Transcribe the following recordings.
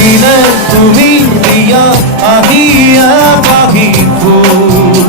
দিলে তুমি দিয়া আহিয়া পাহি ফুল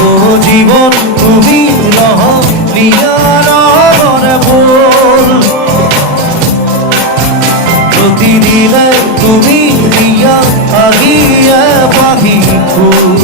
ও জীবন তুমি রহ দিয়া রহরে ফুল প্রতিদিনে তুমি দিয়া আহিয়া পাহি ফুল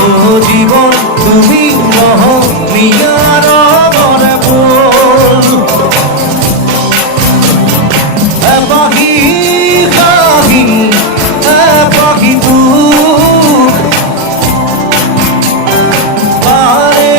ও জীবন তুমি রহ দিয়া রহরে ফুল পাখি পাখি পাখি তুই পারে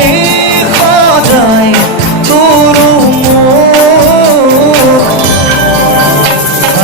খাজায় তোর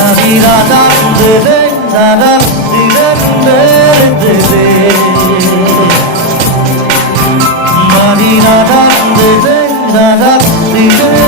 আমি রাধা দিলে রাধা দিলে দিলে মারি রাধা দিলে রাধা দিলে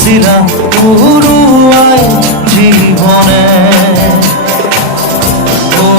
সিরা উড়ুয়ায় জীবনে ও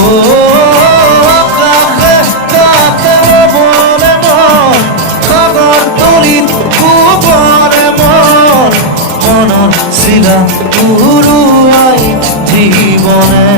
কাছে কাছে বলে মন খবর তুলিত কুপরে মন মন সিরা উড়ুয়ায় জীবনে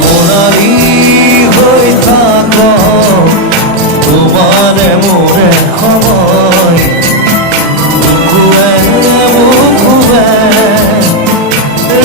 মোরারি হয়ে থাক তোমারে মোরে খবর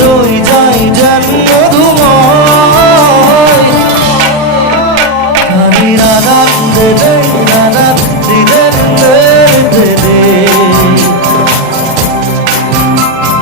রই যাই যেন মধুময় আমি রাধা দিলে রাধা দিলে দিলে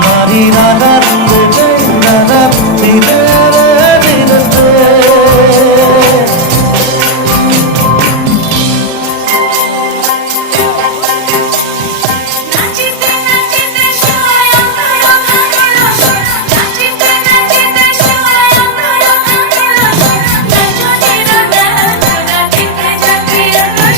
মারি রাধা দিলে রাধা দিলে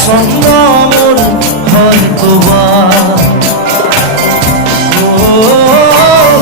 সঙ্গমর হয়তো বা ও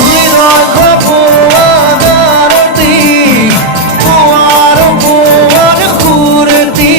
হৃদয় খোয়াদারতি তোমার গোয়ার খুরতি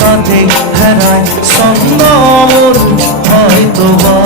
তাতে হেরায় সঙ্গমর হয়তো বা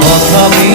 তথাপি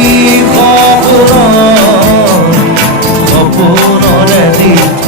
খবরে তীর্থ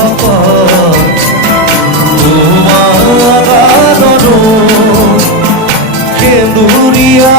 কেন্দুরিয়া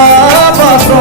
পাত্র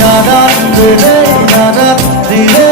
রাধা দিলে রাধা দিলে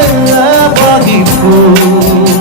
পাখি ফুল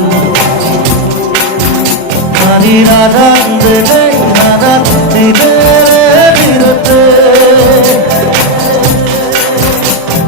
রাধা দিলে রাধা দিলে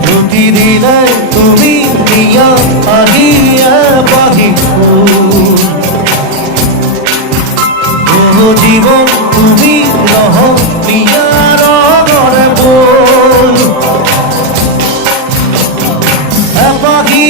প্রতিদিনে তুমি দিয়া আহিয়া পাখি ফুল জীবন তুমি রহ পিয়ার ঘরে বল পাখি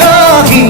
পাখি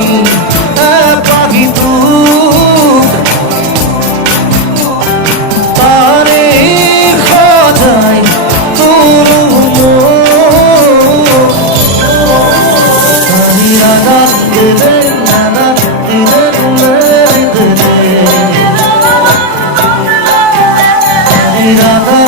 পাখি তুই পারে খাজায় তোর রাধা দিলে রাধা দিলে দিলে Radha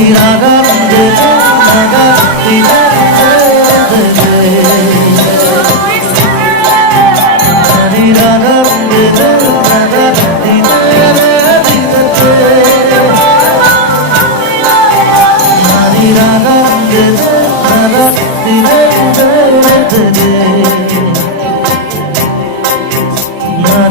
da da da da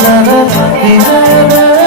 da da da